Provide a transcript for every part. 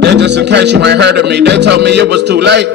That just in case you ain't heard of me, they told me it was too late.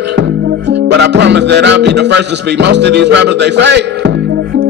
But I promise that I'll be the first to speak. Most of these rappers, they fake.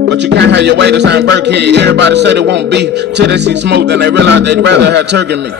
But you can't have your way to St. Burkhead. Everybody said it won't be till they see smoke, then they realize they'd rather have Turk than me.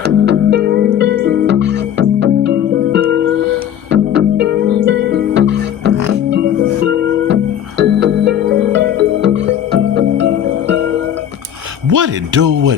What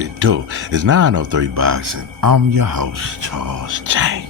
it do? It's 903 Boxing. I'm your host, Charles J.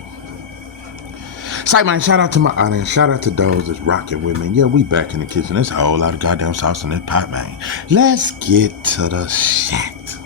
Say, man, shout out to my audience. Shout out to those that's rocking with me. Yeah, we back in the kitchen. There's a whole lot of goddamn sauce in that pot, man. Let's get to the shit.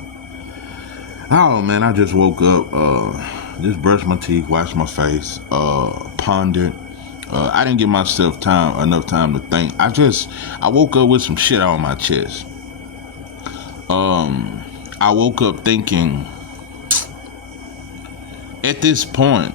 Oh, man, I just woke up, just brushed my teeth, washed my face, pondered. I didn't give myself enough time to think. I woke up with some shit on my chest. I woke up thinking, at this point,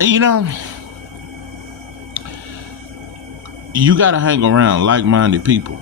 you know, you gotta hang around like-minded people.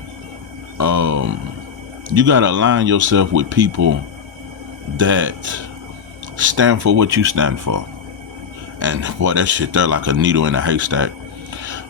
You gotta align yourself with people that stand for what you stand for. And boy, that shit there like a needle in a haystack.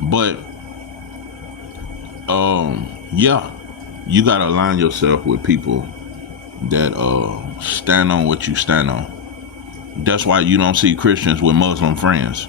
But yeah, you gotta align yourself with people that stand on what you stand on. That's why you don't see Christians with Muslim friends.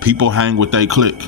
People hang with their clique.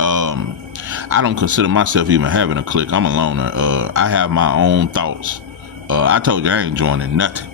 I don't consider myself even having a clique. I'm a loner. I have my own thoughts. I told you I ain't joining nothing.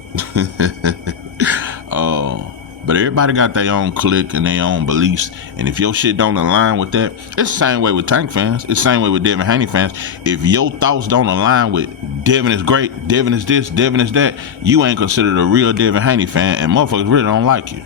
But everybody got their own clique and their own beliefs. And if your shit don't align with that, it's the same way with Tank fans. It's the same way with Devin Haney fans. If your thoughts don't align with Devin is great, Devin is this, Devin is that, you ain't considered a real Devin Haney fan, and motherfuckers really don't like you.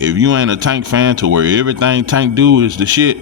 If you ain't a Tank fan to where everything Tank do is the shit,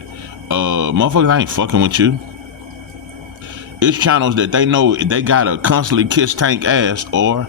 motherfuckers ain't fucking with you. It's channels that they know they gotta constantly kiss Tank ass, or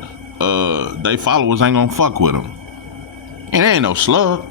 they followers ain't gonna fuck with them. It ain't no slug,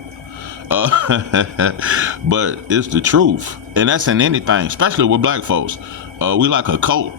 but it's the truth, and that's in anything, especially with black folks. We like a cult.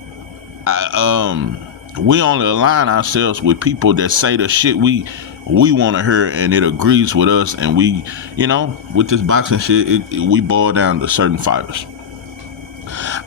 We only align ourselves with people that say the shit we want to hear, and it agrees with us. And we, you know, with this boxing shit, we boil down to certain fighters.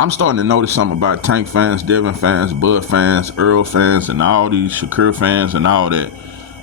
I'm starting to notice something about Tank fans, Devin fans, Bud fans, Earl fans, and all these Shakur fans and all that.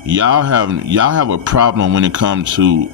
Y'all have a problem when it comes to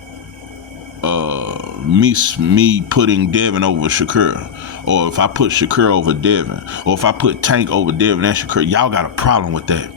me putting Devin over Shakur, or if I put Shakur over Devin, or if I put Tank over Devin and Shakur. Y'all got a problem with that.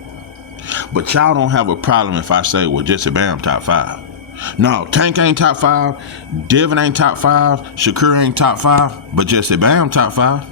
But y'all don't have a problem if I say, well, Jesse Bam top 5. No, Tank ain't top 5, Devin ain't top 5, Shakur ain't top 5, but Jesse Bam top 5.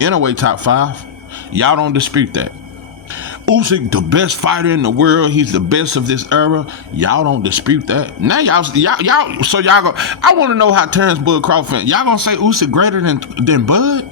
Anyway, top 5. Y'all don't dispute that. Usyk, the best fighter in the world. He's the best of this era. Y'all don't dispute that. Now y'all go. I want to know how Terrence Bud Crawford. Y'all gonna say Usyk greater than Bud?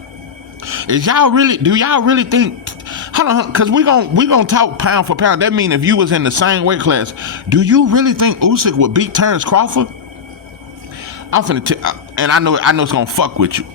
Do y'all really think? Hold on, cause we gonna talk pound for pound. That mean if you was in the same weight class, do you really think Usyk would beat Terrence Crawford? I'm finna and I know it's gonna fuck with you.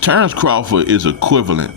Terrence Crawford is equivalent.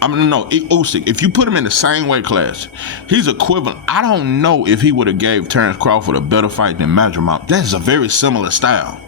Usyk, if you put him in the same weight class, he's equivalent. I don't know if he would have gave Terrence Crawford a better fight than Madrimov. That is a very similar style.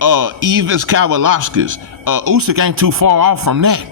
Evis Kavalauskas, Usyk ain't too far off from that.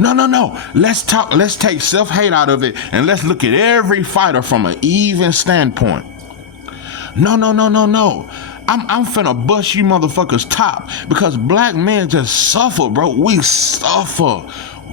No. Let's take self-hate out of it, and let's look at every fighter from an even standpoint. No. I'm finna bust you motherfuckers top, because black men just suffer, bro. We suffer.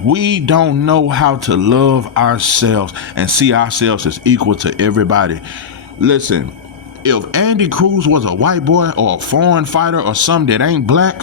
We don't know how to love ourselves and see ourselves as equal to everybody. Listen, if Andy Cruz was a white boy or a foreign fighter or something that ain't black,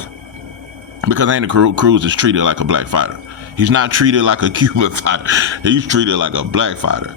because Andy Cruz is treated like a black fighter. He's not treated like a Cuban fighter. He's treated like a black fighter.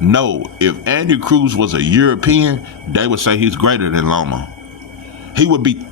No, if Andy Cruz was a European, they would say he's greater than Loma. He would be,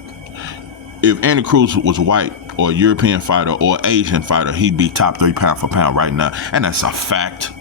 if Andy Cruz was white or a European fighter or Asian fighter, he'd be top 3 pound for pound right now. And that's a fact.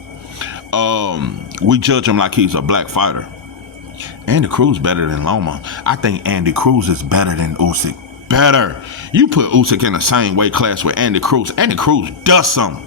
We judge him like he's a black fighter. Andy Cruz better than Loma. I think Andy Cruz is better than Usyk. better. You put Usyk in the same weight class with Andy Cruz. Andy Cruz does something.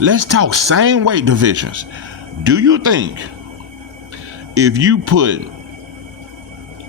Let's talk same weight divisions. Do you think if you put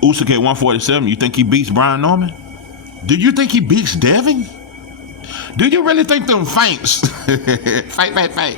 Usyk at 147, you think he beats Brian Norman? Do you think he beats Devin? Do you really think them feints, fight,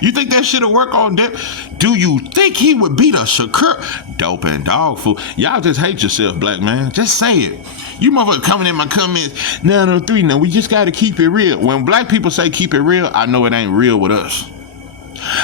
you think that shit'll work on Devin? Do you think he would beat a Shakur? Dope and dog food. Y'all just hate yourself, black man. Just say it. You motherfucker coming in my comments, 903, now we just gotta keep it real. When black people say keep it real, I know it ain't real with us.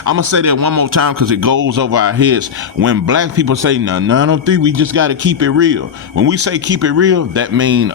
I'm gonna say that one more time because it goes over our heads. When black people say, no, 903, we just gotta keep it real. When we say keep it real, that mean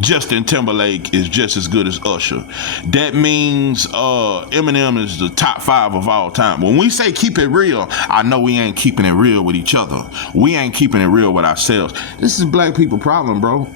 Justin Timberlake is just as good as Usher. That means Eminem is the top 5 of all time. When we say keep it real, I know we ain't keeping it real with each other. We ain't keeping it real with ourselves. This is black people problem, bro.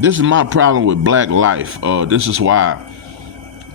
This is my problem with black life. This is why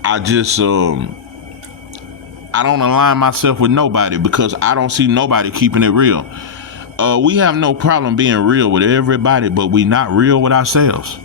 I just I don't align myself with nobody, because I don't see nobody keeping it real. We have no problem being real with everybody, but we not real with ourselves.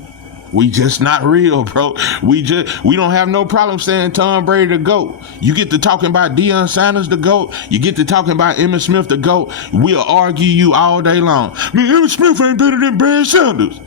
We just not real, bro. We don't have no problem saying Tom Brady the GOAT. You get to talking about Deion Sanders the GOAT. You get to talking about Emmitt Smith the GOAT. We'll argue you all day long. Man, Emmitt Smith ain't better than Brad Sanders.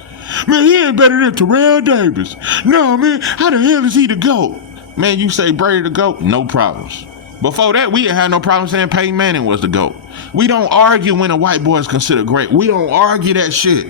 Man, he ain't better than Terrell Davis. No, man, how the hell is he the GOAT? Man, you say Brady the GOAT, no problems. Before that, we didn't have no problem saying Peyton Manning was the GOAT. We don't argue when a white boy is considered great. We don't argue that shit.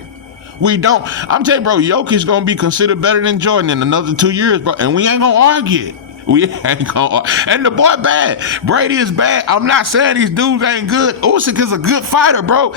We don't. I'm telling you, bro, Jokic's gonna be considered better than Jordan in another 2 years, bro. And we ain't gonna argue it. We ain't gonna. And the boy bad. Brady is bad. I'm not saying these dudes ain't good. Usyk is a good fighter, bro.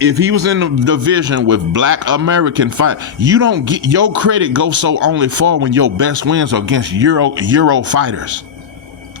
If he was in the division with black American fight, you don't get your credit goes so only far when your best wins are against Euro fighters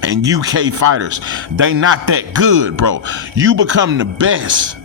and UK fighters. They not that good, bro. You become the best.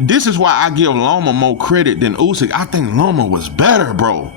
This is why I give Loma more credit than Usyk. I think Loma was better, bro.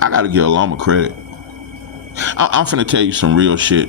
I gotta give Loma credit. I'm finna tell you some real shit.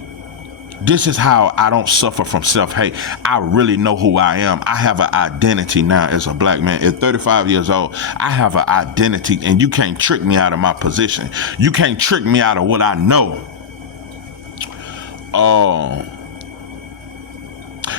This is how I don't suffer from self-hate. I really know who I am. I have an identity now as a black man. At 35 years old, I have an identity, and you can't trick me out of my position. You can't trick me out of what I know.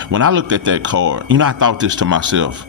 When I looked at that card, I thought this to myself.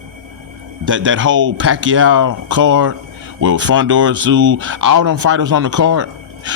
That whole Pacquiao card with Fondor Zoo, all them fighters on the card.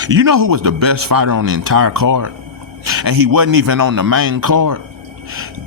You know who was the best fighter on the entire card? And he wasn't even on the main card?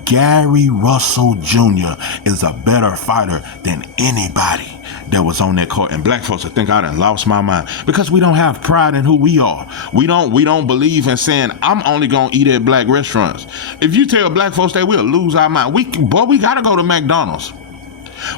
Gary Russell Jr. is a better fighter than anybody that was on that card. And black folks, I think I done lost my mind because we don't have pride in who we are. We don't believe in saying, I'm only gonna eat at black restaurants. If you tell black folks that, we'll lose our mind. We gotta go to McDonald's.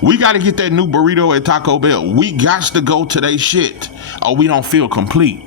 We gotta get that new burrito at Taco Bell. We got to go to their shit or we don't feel complete.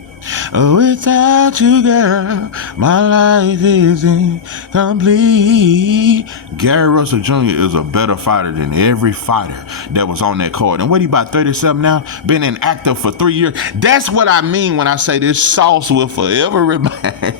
Without you, girl, my life is incomplete. Gary Russell Jr. is a better fighter than every fighter that was on that card. And what, he about 37 now? Been in active for 3 years. That's what I mean when I say this sauce will forever remain.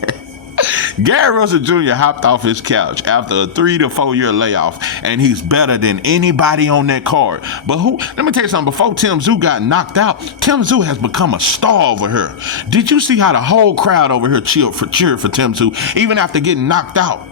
Gary Russell Jr. hopped off his couch after a 3 to 4 year layoff, and he's better than anybody on that card. But let me tell you something. Before Tim Tszyu got knocked out, Tim Tszyu has become a star over here. Did you see how the whole crowd over here cheered for Tim Tszyu, even after getting knocked out?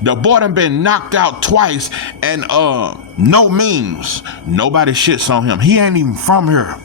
The boy done been knocked out twice, and no memes. Nobody shits on him. He ain't even from here.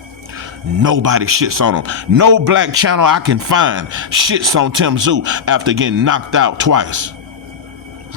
Nobody shits on him. No black channel I can find shits on Tim Tszyu after getting knocked out twice.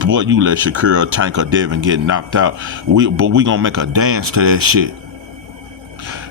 Boy, you let Shakur, Tank, or Devin get knocked out. But we gonna make a dance to that shit.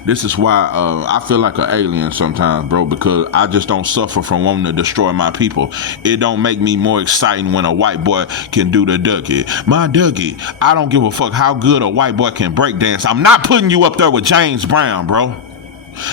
This is why I feel like an alien sometimes, bro, because I just don't suffer from wanting to destroy my people. It don't make me more exciting when a white boy can do the Dougie. My Dougie, I don't give a fuck how good a white boy can break dance. I'm not putting you up there with James Brown, bro.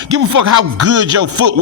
Give a fuck how good your footwork